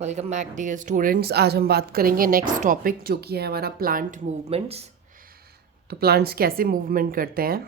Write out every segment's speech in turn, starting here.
Welcome back dear students. आज हम बात करेंगे नेक्स्ट टॉपिक जो कि है हमारा प्लांट मूवमेंट्स। तो प्लांट्स कैसे मूवमेंट करते हैं।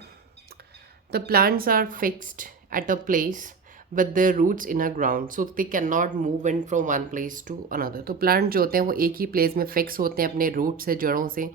The plants are fixed at a place with their roots in a ground so they can not move in from one place to another. तो प्लांट जो होते हैं वो एक ही प्लेस में फिक्स होते हैं अपने रूट से, जड़ों से,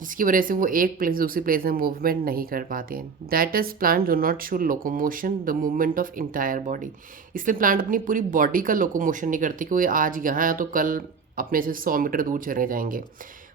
जिसकी वजह से वो एक प्लेस दूसरी प्लेस में मूवमेंट नहीं कर पाते हैं। That is plant do not show locomotion the movement of entire body. इसलिए प्लांट अपनी पूरी बॉडी का लोकोमोशन नहीं करती कि वो आज यहाँ है तो कल अपने से 100 मीटर दूर चले जाएंगे।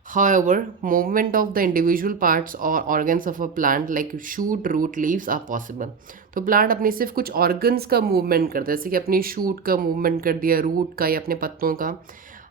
However, movement of the individual parts or organs of a plant like shoot, root, leaves are possible. तो प्लांट अपने सिर्फ कुछ ऑर्गन्स का मूवमेंट करता है, जैसे कि अपनी शूट का मूवमेंट कर दिया, रूट का या अपने पत्तों का,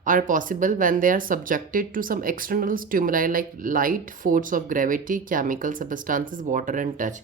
are possible when they are subjected to some external stimuli like light, force of gravity, chemical substances, water and touch.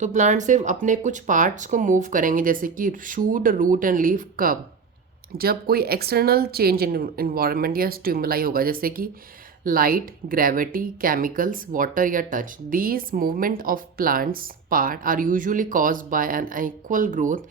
तो प्लांट सिर्फ अपने कुछ पार्ट्स को मूव करेंगे, जैसे कि शूट, रूट एंड लीफ, कब? जब कोई एक्सटर्नल चेंज इन इन्वायरमेंट या स्टिमुलाई होगा, जैसे कि लाइट, ग्रेविटी, केमिकल्स, वाटर या touch. These movement of plants part are usually cause by an unequal growth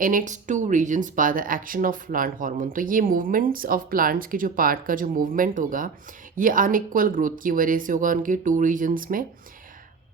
in its two regions by the action of plant hormone. तो ये movements of plants के जो part का जो movement होगा ये unequal growth की वजह से होगा उनके टू रीजन्स में,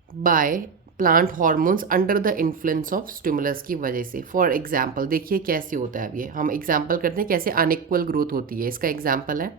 by plant hormones under the influence of stimulus की वजह से। फॉर एग्जाम्पल देखिए कैसे होता है। अब ये हम एग्जाम्पल करते हैं कैसे अनइक्वल ग्रोथ होती है। इसका एग्जाम्पल है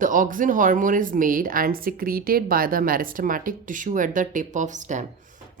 the auxin hormone is made and secreted by the meristematic tissue at the tip of stem.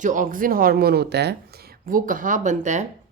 जो ऑक्सिन हार्मोन होता है वो कहाँ बनता है?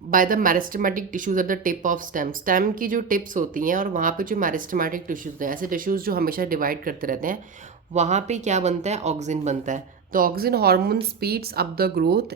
By the meristematic tissues at the tip of stem. Stem की जो टिप्स होती हैं और वहाँ पे जो मेरिस्टेमेटिक टिश्यूज होते हैं, ऐसे टिश्यूज जो हमेशा डिवाइड करते रहते हैं, वहाँ पे क्या बनता है? ऑक्सिन बनता है। तो auxin hormone speeds up the growth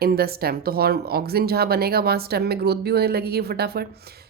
in the stem. तो ऑक्सिन जहाँ बनेगा वहाँ स्टेम में ग्रोथ भी होने लगेगी फटाफट।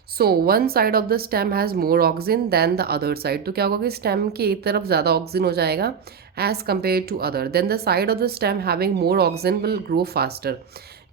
So one side of the stem has more auxin than the other side. तो क्या होगा कि स्टेम की एक तरफ ज़्यादा ऑक्सिन हो जाएगा as compare to other. Then the side of the stem having more auxin will grow faster.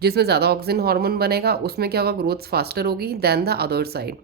जिसमें ज़्यादा ऑक्सिन हार्मोन बनेगा उसमें क्या होगा? ग्रोथ फास्टर होगी than the other side.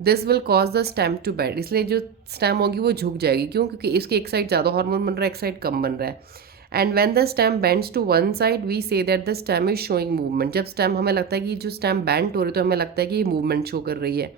This will cause the stem to bend. इसलिए जो stem होगी वो झुक जाएगी। क्यों? क्योंकि इसकी एक साइड ज़्यादा हार्मोन बन रहा है, एक साइड कम बन रहा है। And when the stem bends to one side we say that the stem is showing movement. जब स्टेम हमें लगता है कि जो स्टेम बेंड हो रही है तो हमें लगता है कि ये मूवमेंट शो कर रही है।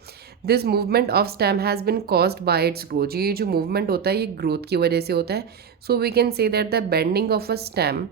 This movement of stem has been caused by it's growth. ये जो मूवमेंट होता है ये ग्रोथ की वजह से होता है। So we can say that the bending of a stem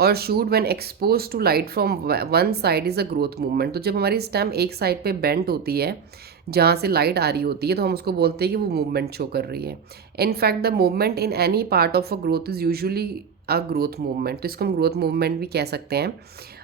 और shoot when expose to light from one side is a growth movement. तो जब हमारी स्टेम एक साइड पे बेंट होती है जहाँ से लाइट आ रही होती है तो हम उसको बोलते हैं कि वो मूवमेंट शो कर रही है। In fact the movement in any part of a growth is usually a growth movement. तो इसको हम ग्रोथ मूवमेंट भी कह सकते हैं।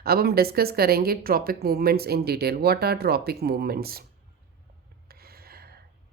अब हम डिस्कस करेंगे tropic movements in detail. What are tropic movements?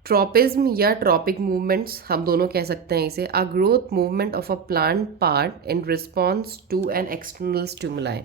Tropism या ट्रॉपिक मूवमेंट्स हम दोनों कह सकते हैं इसे। A growth movement of a plant part in response to an external stimuli.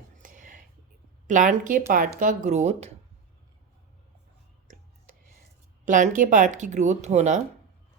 Plant के पार्ट का ग्रोथ, प्लांट के पार्ट की ग्रोथ होना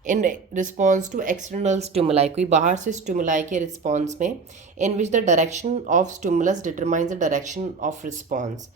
in response to external stimuli, कोई बाहर से स्टिमुलाई के रिस्पॉन्स में, in which the direction of stimulus determines the direction of response.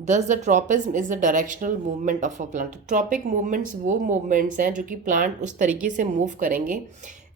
दस the tropism is the directional movement of a plant. Tropic movements वो movements हैं जो कि प्लांट उस तरीके से मूव करेंगे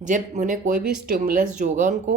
जब उन्हें कोई भी स्टिमुलस जो होगा उनको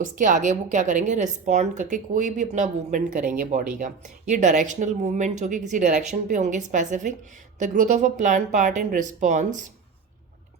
उसके आगे वो क्या करेंगे? रिस्पॉन्ड करके कोई भी अपना मूवमेंट करेंगे बॉडी का। ये डायरेक्शनल मूवमेंट्स होगी, किसी डायरेक्शन पे होंगे specific. The growth of a plant part in response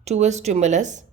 to a stimulus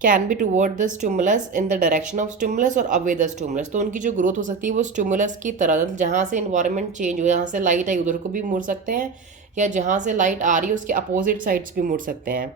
can be toward the stimulus in the direction of stimulus और अवे द स्टिमुलस। तो उनकी जो ग्रोथ हो सकती है वो स्टिमुलस की तरह, जहाँ से इन्वायरमेंट चेंज हो, जहाँ से लाइट आई उधर को भी मुड़ सकते हैं, या जहाँ से लाइट आ रही है उसके अपोजिट साइड्स भी मुड़ सकते हैं।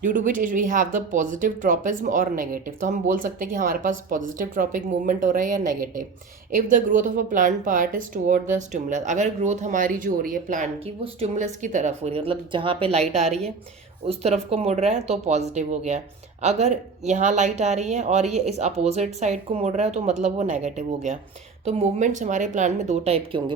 Due to which we have the positive tropism और नेगेटिव। तो हम बोल सकते हैं कि हमारे पास पॉजिटिव ट्रॉपिक मूवमेंट हो रहा है या negative. If the growth of a plant part is toward the stimulus, अगर ग्रोथ हमारी जो हो रही है प्लांट की वो स्टिमुलस की तरफ हो रही है, मतलब जहाँ पे लाइट आ रही है उस तरफ को मुड़ रहा है तो पॉजिटिव हो गया। अगर यहाँ लाइट आ रही है और ये इस अपोजिट साइड को मुड़ रहा है तो मतलब वो नेगेटिव हो गया। तो मूवमेंट्स हमारे प्लांट में दो टाइप के होंगे,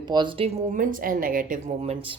positive movements and negative movements.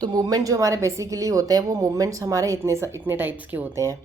तो मूवमेंट जो हमारे बेसिकली होते हैं वो मूवमेंट्स हमारे इतने टाइप्स के होते हैं।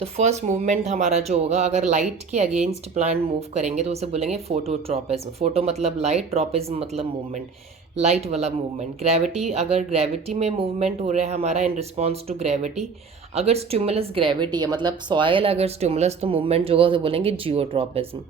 तो फर्स्ट मूवमेंट हमारा जो होगा, अगर लाइट के अगेंस्ट प्लांट मूव करेंगे तो उसे बोलेंगे फोटोट्रॉपिज्म। फोटो मतलब लाइट, ट्रॉपिज्म मतलब मूवमेंट, लाइट वाला मूवमेंट। ग्रेविटी, अगर ग्रेविटी में मूवमेंट हो रहा है हमारा इन रिस्पॉन्स टू ग्रेविटी, अगर स्टिमुलस ग्रेविटी है मतलब सॉयल अगर स्टिमुलस, तो मूवमेंट जो होगा उसे बोलेंगे जियोट्रॉपिज्म।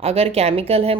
अगर केमिकल है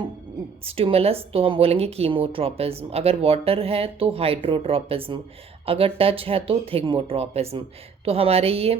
स्टिमुलस तो हम बोलेंगे कीमोट्रोपिज्म, अगर वाटर है तो हाइड्रोट्रोपिज्म, अगर टच है तो थिग्मोट्रोपिज्म। तो हमारे ये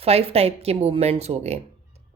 5 टाइप के मूवमेंट्स हो गए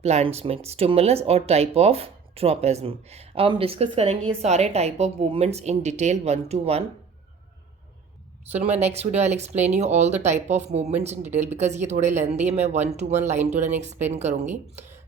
प्लांट्स में, स्टिमुलस और टाइप ऑफ ट्रोपिज्म। अब हम डिस्कस करेंगे ये सारे type of movements in detail 1 to 1। So in my next video I explain you all the type of movements in detail, because ये थोड़े लेंदी है, मैं 1 to 1 line to line explain करूँगी।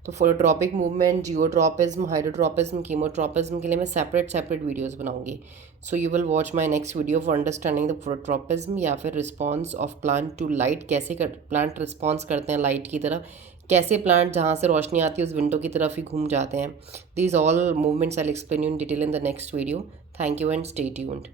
तो phototropic movement, geotropism, hydrotropism, chemotropism के लिए मैं separate videos बनाऊंगी। So you will watch my next video for understanding the phototropism या फिर response of plant to light, कैसे प्लांट रिस्पॉन्स करते हैं लाइट की तरफ, कैसे प्लांट जहाँ से रोशनी आती है उस विंडो की तरफ ही घूम जाते हैं। These all movements I explain you in detail in the next video. Thank you and stay tuned.